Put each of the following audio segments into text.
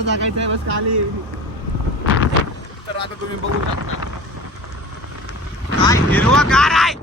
Tower टाकायचं आहे बस खाली. तर आता तुम्ही बघू शकता काय हिरवागार आहे.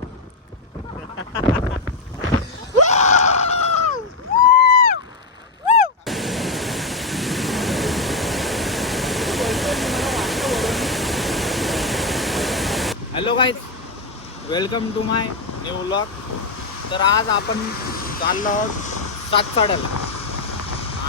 Hello guys, welcome to my new vlog. तर आज आपण चाललो आहोत सातसाड्याला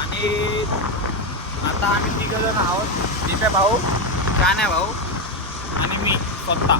आणि आता आम्ही तिघजण आहोत. दिप्या भाऊ, कान्या भाऊ आणि मी स्वतः.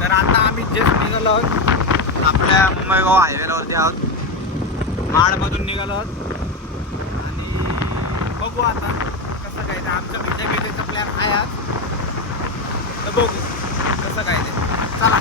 तर आता आम्ही जस्ट निघालो आहोत आपल्या मुंबई गोवा हायवेवरती आहोत. माडमधून निघालो आहोत आणि बघू आता कसं काय ते. आमचं भिजा गेलेचा प्लॅन आहे आज, तर बघू कसं काय ते. चला.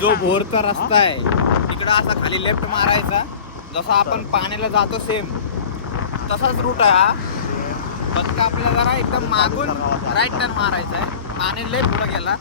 जो भोरचा रस्ता आहे तिकडं असा खाली लेफ्ट मारायचा, जसा आपण पाण्याला जातो सेम तसाच रूट आहे हा. फक्त आपल्याला जरा एकदम मागून राईट टर्न मारायचा आहे. पाणी लय पुढं गेला.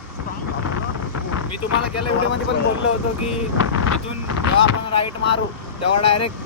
मी तुम्हाला गेल्या व्हिडिओमध्ये पण बोललो होतो की इथून जेव्हा आपण राईट मारू तेव्हा डायरेक्ट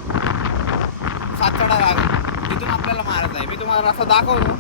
सातसाडा लागेल, तिथून आपल्याला मारायचं आहे. मी तुम्हाला रस्ता दाखवतो,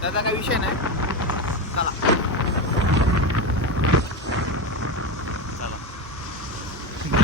त्याचा काही विषय नाही. चला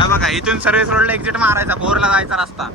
बघा, इथून सर्व्हिस रोडला एक्झिट मारायचा, बोरला जायचा रस्ता.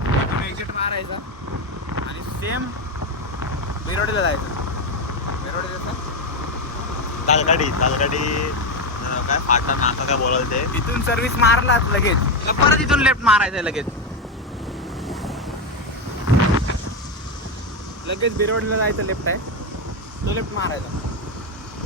इथून एक्झिट मारायचा आणि सेम बिरोडीला जायचं. बिरोडी तालगाडी काय फाटा नाका काय बोलायला ते. इथून सर्व्हिस मारलाच लगेच परत इथून लेफ्ट मारायचं लगेच. लगेच बिरोडीला जायचं, लेफ्ट आहे तो लेफ्ट मारायचा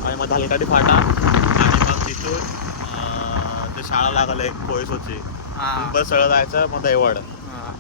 आणि मग धालगाडी फाटा आणि मग तिथून ते शाळा लागलं एक पोयसोची. परत सगळं जायचं मग दैवड.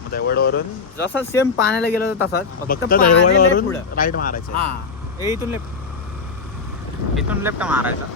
मग दैवडवरून जसं सेम पाण्याला गेलो तसाच, फक्त दैवडवरून राईट मारायचं. हा, इथून लेफ्ट मारायचा.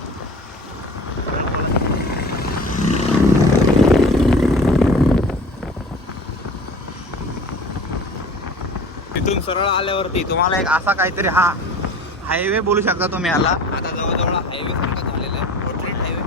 तिथून सरळ आल्यावरती तुम्हाला एक असा काहीतरी हा हायवे बोलू शकता तुम्ही याला. आता जवळजवळ हायवे सारखा झालेला आहे, पोर्ट्रेट हायवे.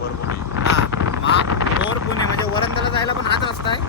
वर पुणे. हा, मोर पुणे म्हणजे वरंदला जायला पण हाच रस्ता आहे.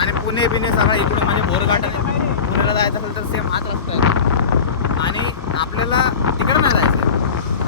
आणि पुणे बिणे सगळा इकडून म्हणजे बोरघाट पुण्याला जायचं असेल तर सेम हाच रस्ता आहे. आणि आपल्याला तिकडं नाही जायचं,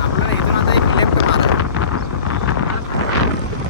आपल्याला इथून आता एक लेफ्ट मारायचं.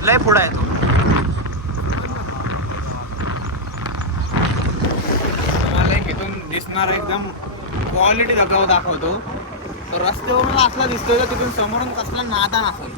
लय पुढं आहे तो. तुम्हाला एक इथून दिसणार एकदम क्वालिटी जगाव दाखवतो. तर रस्त्यावरून असला दिसतोय का तिथून समोरून कसला नादान असेल.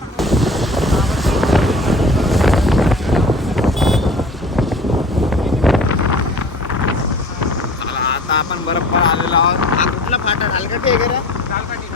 आता आपण बरोबर आलेलो आहोत. हा कुठला फाटा? ढालकाठी आहे का? ढालकाठी.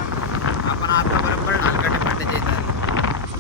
आपण आता बरोबर ढालकाठी फाट्याच्या इथं आहे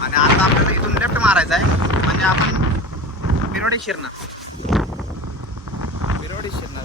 आणि आता आपल्याला इथून लेफ्ट मारायचं आहे, म्हणजे आपण बिरोडी शिरणार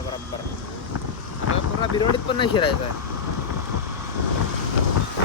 बरोबर. आता पूर्ण बिरोडीत पण नाही शिरायचं आहे,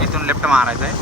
इथून लेफ्ट मारायचं आहे.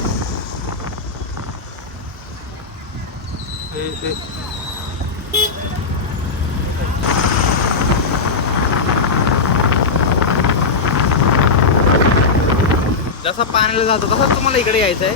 जसं पाण्याला जातो तसंच तुम्हाला इकडे यायचं आहे.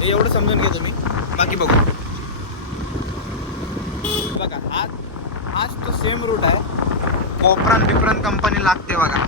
हे एवढं समजून घ्या तुम्ही, बाकी बघू. बघा, हाच तो सेम रूट आहे. कोपरन कंपनी लागते बघा.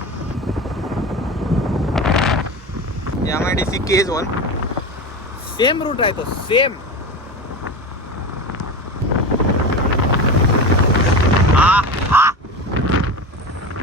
MIDC K1 सेम रूट आहे तो, सेम.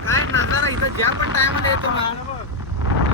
काय नजारा इथं ज्या पण टायमाला येतो ना,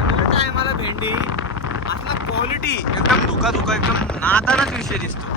त्या टायमाला भेंडी असला क्वालिटी एकदम धुका एकदम नादानच विषय दिसतो.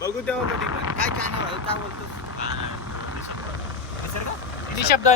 बघू तेव्हा कधी पण. काय चॅनल आहे, काय बोलतो?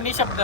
निशब्द.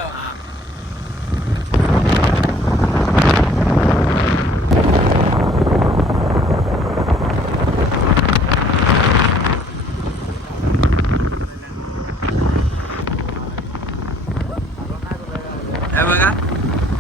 बघा,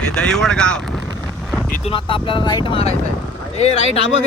हे दहिवड गाव. इथून आता आपल्याला राईट मारायचं आहे. राईट हा बघ.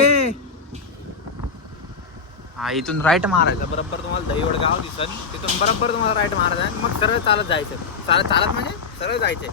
हा इथून राईट मारायचं बरोबर तुम्हाला दहीवड गाव दिसन तिथून बरोबर तुम्हाला राईट मारायचं आणि मग सरळ चालत जायचं चालत म्हणजे सरळ जायचे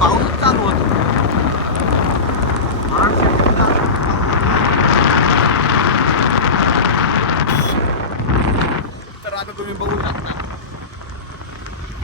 पाऊस चालू होतो तर आता तुम्ही बघू शकता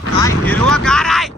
काय हिरवागार आहे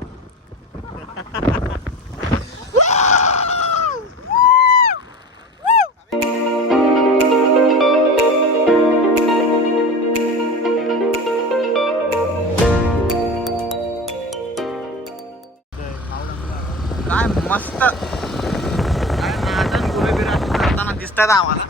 काय मस्त काय नाचन गुरेबिरा करताना दिसतात आम्हाला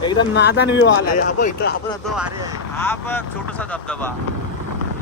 एकदम नादान व्ह्यू आला हा बघ इथं आपण आता वारे आहे. हा बघ छोटासा धबधबा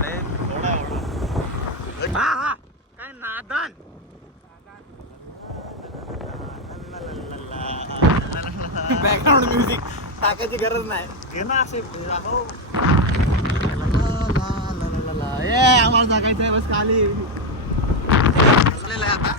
एवढा एवढा. हा काय नादान बॅकग्राऊंड म्युझिक टाकायची गरज नाही घे ना असे आम्हाला जागायचंय बस खाली झालेला आहे आता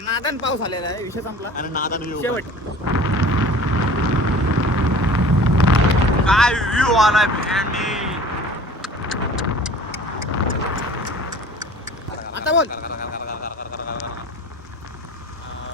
नादान पाऊस आलेला आहे विषय संपला आणि नादान view. शेवट काय व्ह्यू आलाय भेंडी आता बोल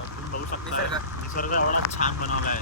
तुम्ही बघू शकता निसर्ग. निसर्ग एवढा छान बनवलाय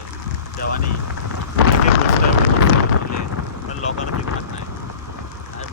देवानी एक एक गोष्ट एवढी मस्त बनवली पण लोकांना किंमत नाही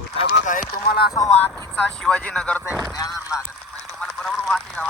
काय बघा हे तुम्हाला असा वाकीचा शिवाजीनगरचा एक बॅनर लागत म्हणजे तुम्हाला बरोबर वाकी गाव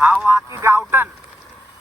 हा वाकी गावठण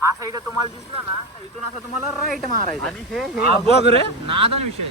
असं इथं तुम्हाला दिसलं ना तर इथून असं तुम्हाला राईट मारायचं आणि हे हा बघ रे नादन विषय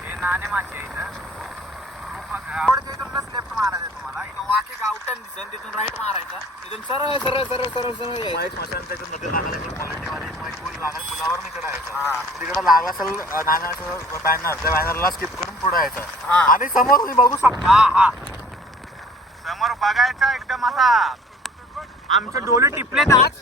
हे नाणे माचे इथं रोडच्या इथूनच लेफ्ट मारायचं तुम्हाला इथं वाकी गावठण दिसेल तिथून राईट मारायचं तिथून सरळ सरळ सरळ सरळ सरळ यायचं. माहीत मशांचा इथून नदी लागला इकडे क्वालिटीवाले पूल लागेल पुलावर इकडे यायचं तिकडे लागला असेल नाण्याचं बॅनर त्या बॅनरला स्किप करून पुढे यायचं आणि समोर तुम्ही बघू शकता हा समोर बघायचा एकदम असा आमचे डोळे टिपलेत आज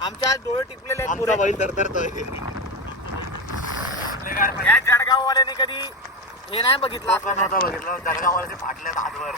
आमच्या आज डोळे टिपलेले आहेत आमचा पुरे. बैल तरतरतोय या जळगाववाल्याने कधी हे नाही बघितलं आपला नव्हता बघितलं जळगाववाल्याचे फाटल्यात हातवर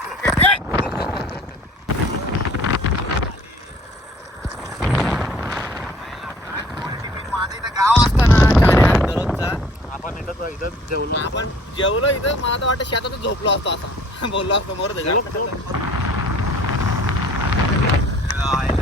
माझं इथं गाव असताना चार दररोजचा आपण इथं जेवलो आपण जेवलो इथं मला तर वाटतं शेतातच झोपलो असतो असा बोललो असतो मोर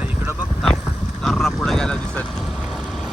इकडं बघता जरा पुढे गेला दिसत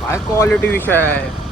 काय क्वालिटी विषय आहे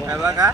काय बघा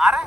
अरे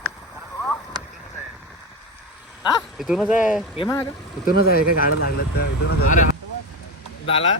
हा इथूनच आहे हे म्हणा इथूनच आहे काय गाड्या लागल्यात तर इथूनच आहे झाला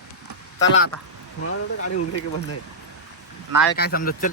चला आता मला वाटतं गाडी उभी की बंद आहे नाही काय समजत चल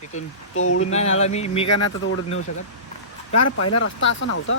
तिथून तो ओढून नाही आला मी काय नाही आता तो ओढून नेऊ शकत यार पहिला रस्ता असा नव्हता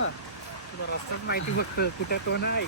तुला रस्ताच माहिती फक्त कुठे तो नाही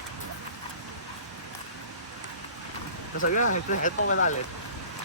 सगळं ह्याच मोबाईल आले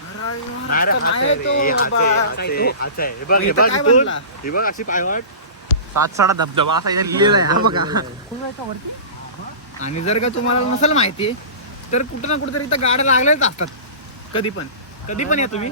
नाही रे हाच आहे रे, हे हाच आहे, हाच आहे, हाच आहे. हे बघ हे बघ इथून हे बघ अशी पायवाट सातसाडा धबधबा असा इथे लिहिलेला आहे हा बघा आणि जर का तुम्हाला नसेल माहिती तर कुठं ना कुठेतरी इथं गाड्या लागलेल्याच असतात कधी पण या तुम्ही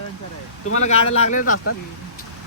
तुम्हाला गाड्या लागलेल्याच असतात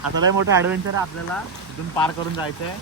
आता लय मोठं ऍडव्हेंचर आहे आपल्याला इथून पार करून जायचंय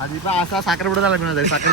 आधी पण असा साखरपुडा झाला मिळत साखर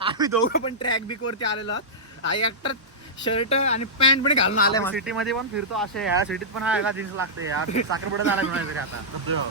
आम्ही दोघं पण ट्रॅक बिक वरती आलेलो आहोत एकटर शर्ट आणि पॅन्ट पण घालून आले सिटी मध्ये पण फिरतो असे ह्या सिटीत पण आहे का जीन्स लागते यार साखरपुडा झाला मिळायचं आता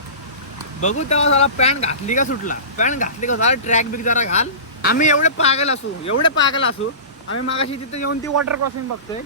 बघू तेव्हा झाला पॅन्ट घातली का सुटला पॅन्ट घातली का झाला ट्रॅक बिक जरा घाल आम्ही एवढे पागल असू आम्ही मागाशी तिथे येऊन ती वॉटर क्रॉसिंग बघतोय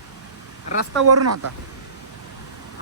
रस्ता वरून होता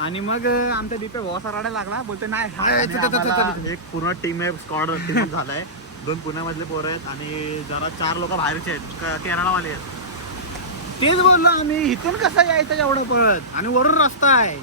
आणि मग आमच्या दीपे भोसा रडायला लागला बोलते नाही एक पूर्ण टीम आहे स्क्वॉड टीम झालाय 2 पुण्यामधले पोरं आहेत आणि जरा 4 लोक बाहेरचे आहेत केरळावाले आहेत तेच बोललो आम्ही इथून कसं यायचं एवढं पळत आणि वरून रस्ता आहे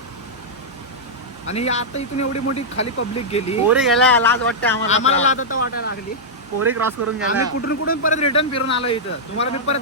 आणि आता इथून एवढी मोठी खाली पब्लिक गेली पोरी गेल्या लाज वाटते आम्हाला लाज आता वाटायला लागली पोरी क्रॉस करून आम्ही गेल्या कुठून परत रिटर्न फिरून आलो इथं तुम्हाला मी परत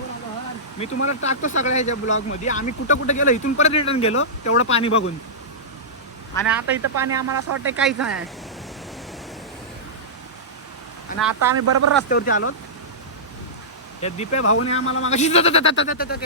मी तुम्हाला टाकतो सगळ्या ह्याच्या ब्लॉग मध्ये. आम्ही कुठं कुठं गेलो, इथून परत रिटर्न गेलो तेवढं पाणी बघून. आणि आता इथं पाणी आम्हाला असं वाटतं काहीच नाही. आणि आता आम्ही बरोबर रस्त्यावरती आलो. या दीपे भाऊने आम्हाला मागाशी केला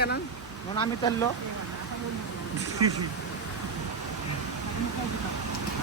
म्हणून आम्ही चाललो.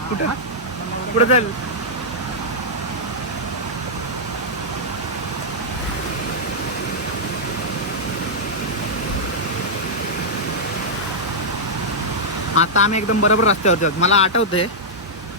कुठं पुढे चल. आता आम्ही एकदम बरोबर रस्त्यावरती आहोत. मला आठवतंय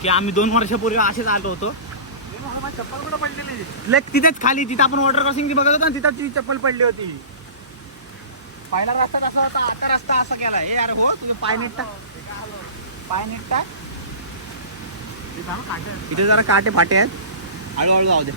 की आम्ही 2 वर्षापूर्वी असेच आलो होतो. चप्पल कुठं पडलेली? लाईक तिथेच खाली जिथं आपण वॉटर क्रॉसिंग बघत होतो ना, तिथं ती चप्पल पडली होती. पहिला रस्ता तसा होता, आता रस्ता असा केला. हे यार हो तुझे पाय नीट टाक. पाय नीट टाक. इथे जरा काटे फाटे आहेत, हळूहळू जाऊ दे.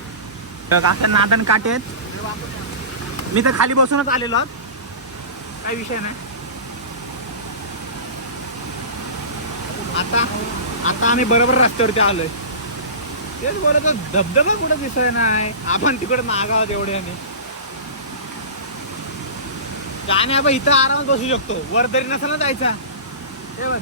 असं नादन काटे आहेत. मी तर खाली बसूनच आलेलो आहोत, काही विषय नाही. आता आम्ही बरोबर रस्त्यावरती आलोय. तेच बोलत धबधबा कुठं दिसतोय नाही. आपण तिकडे नागावत एवढ्याने काय नाही. आपण इथं आरामात बसू शकतो. वर तरी नसेल जायचा.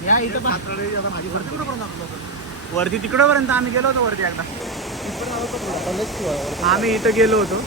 ह्या इथं माझी वरती तिकडपर्यंत आम्ही गेलो होतो. वरती एकदा आम्ही इथं गेलो होतो.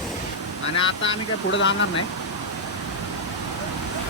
आणि आता आम्ही काय पुढे जाणार नाही.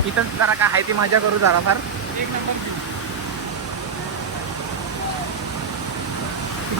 इथं जरा काय आहे ती मजा करू जरा फार. एक नंबर.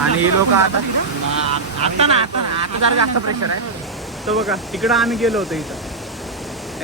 आणि हे लोक आता जरा जास्त प्रेशर आहे. तो बघा तिकडं आम्ही गेलो होतो इथं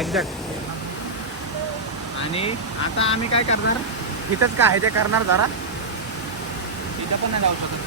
एक्झॅक्ट. आणि आता आम्ही काय करणार, इथंच काय आहे ते करणार. जरा इथं पण नाही जाऊ शकत.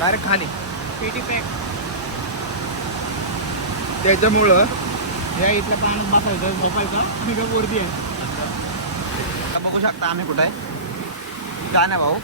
डायरेक्ट खाली पेटी पॅक. त्याच्यामुळं या इथल्या पाण्यात बसायचं, झोपायचं. आम्ही काय वरती आहे. बघू शकता आम्ही कुठं आहे. काय नाही भाऊ.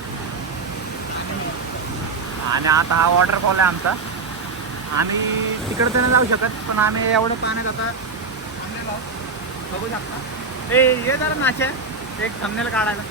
आणि आता हा वॉटरफॉल आहे आमचा. आम्ही तिकडं तर नाही जाऊ शकत, पण आम्ही एवढं पाण्यात आता थांबलेलो आहोत. बघू शकता. ये जरा नाचे एक थंबनेल काढायला.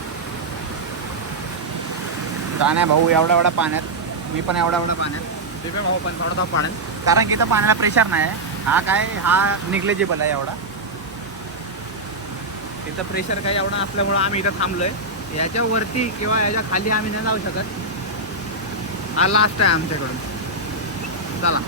का नाही भाऊ एवढ्या पाण्यात. मी पण एवढ्या पाण्यात. दिपे भाऊ पण थोडा पाण्यात. कारण की इथं पाण्याला प्रेशर नाही आहे. हा निग्लेजिबल आहे एवढा. इथं प्रेशर काय एवढा असल्यामुळं आम्ही इथं थांबलोय. याच्या वरती किंवा याच्या खाली आम्ही नाही जाऊ शकत. हा लास्ट आहे आमच्याकडून. चला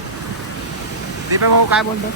दीपे भाऊ काय बोलतो.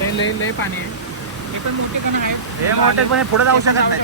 लय पाणी आहे. हे पण मोठे पण आहेत. हे मोठे पण पुढे जाऊ शकत नाही.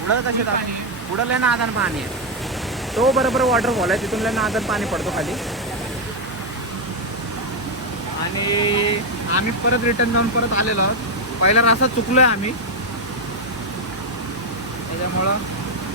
पुढं कसे जाऊ. पुढं लय नादन पाणी आहे. तो बरोबर वॉटरफॉल आहे. तिथून लय नादन पाणी पडतो खाली. आणि आम्ही परत रिटर्न जाऊन परत आलेलो आहोत. पहिला रस्ता चुकलोय आम्ही. त्याच्यामुळं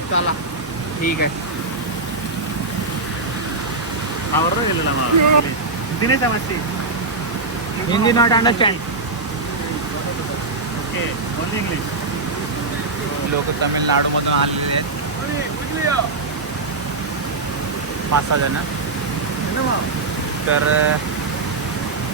चला ठीक आहे. आवडलं गेलेला मला. हिंदी नाही समजते. Hindi not understand. Okay only English. लोक तमिळनाडूमधून आलेले आहेत. 5-6 जण. तर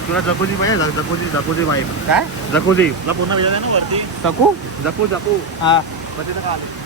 तुला जकोजी पाहिजे. जकोजी पाहिजे. काय जकोजी तुला पूर्ण विचार आहे ना वरती. सकू जकू हा मग तिथं का आले.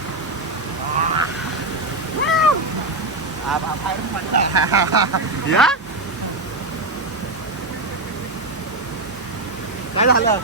या काय झालं.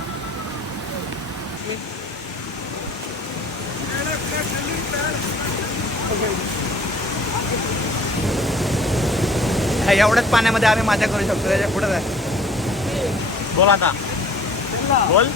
एवढ्याच पाण्यामध्ये आम्ही मजा करू शकतो. त्याच्या पुढे काय बोल आता. बोल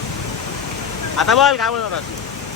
आता बोल काय बोलत होतास.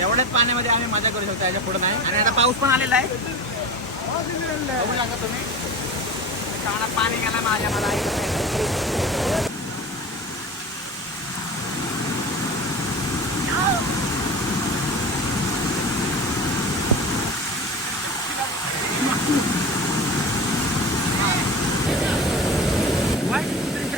एवढ्याच पाण्यामध्ये आम्ही मजा करू शकतो. त्याच्या पुढे नाही. आणि आता पाऊस पण आलेला आहे. बघू शकता तुम्ही. कानात पाणी गेला माझ्या. मला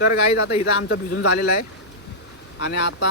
तर गाईज आता इथं आमचं भिजून झालेलं आहे. आणि आता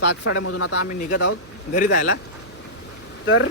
7:30 आता आम्ही निघत आहोत घरी जायला. तर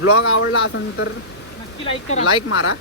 ब्लॉग आवडला असेल तर नक्की लाईक करा. लाईक मारा.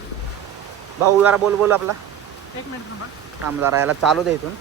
भाऊ जरा बोल आपला. 1 मिनिट थांबा. थांब जरा याला चालू दे इथून.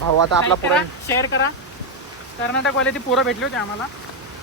भाऊ आता आपला पुरा शेअर करा. कर्नाटकवाले ते पोरं भेटले होते आम्हाला.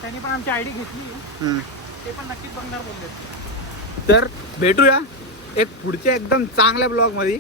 त्यांनी पण आमची आयडी घेतली. ते पण नक्कीच बघणार बोलले. तर भेटूया एक पुढच्या एकदम चांगल्या ब्लॉग मध्ये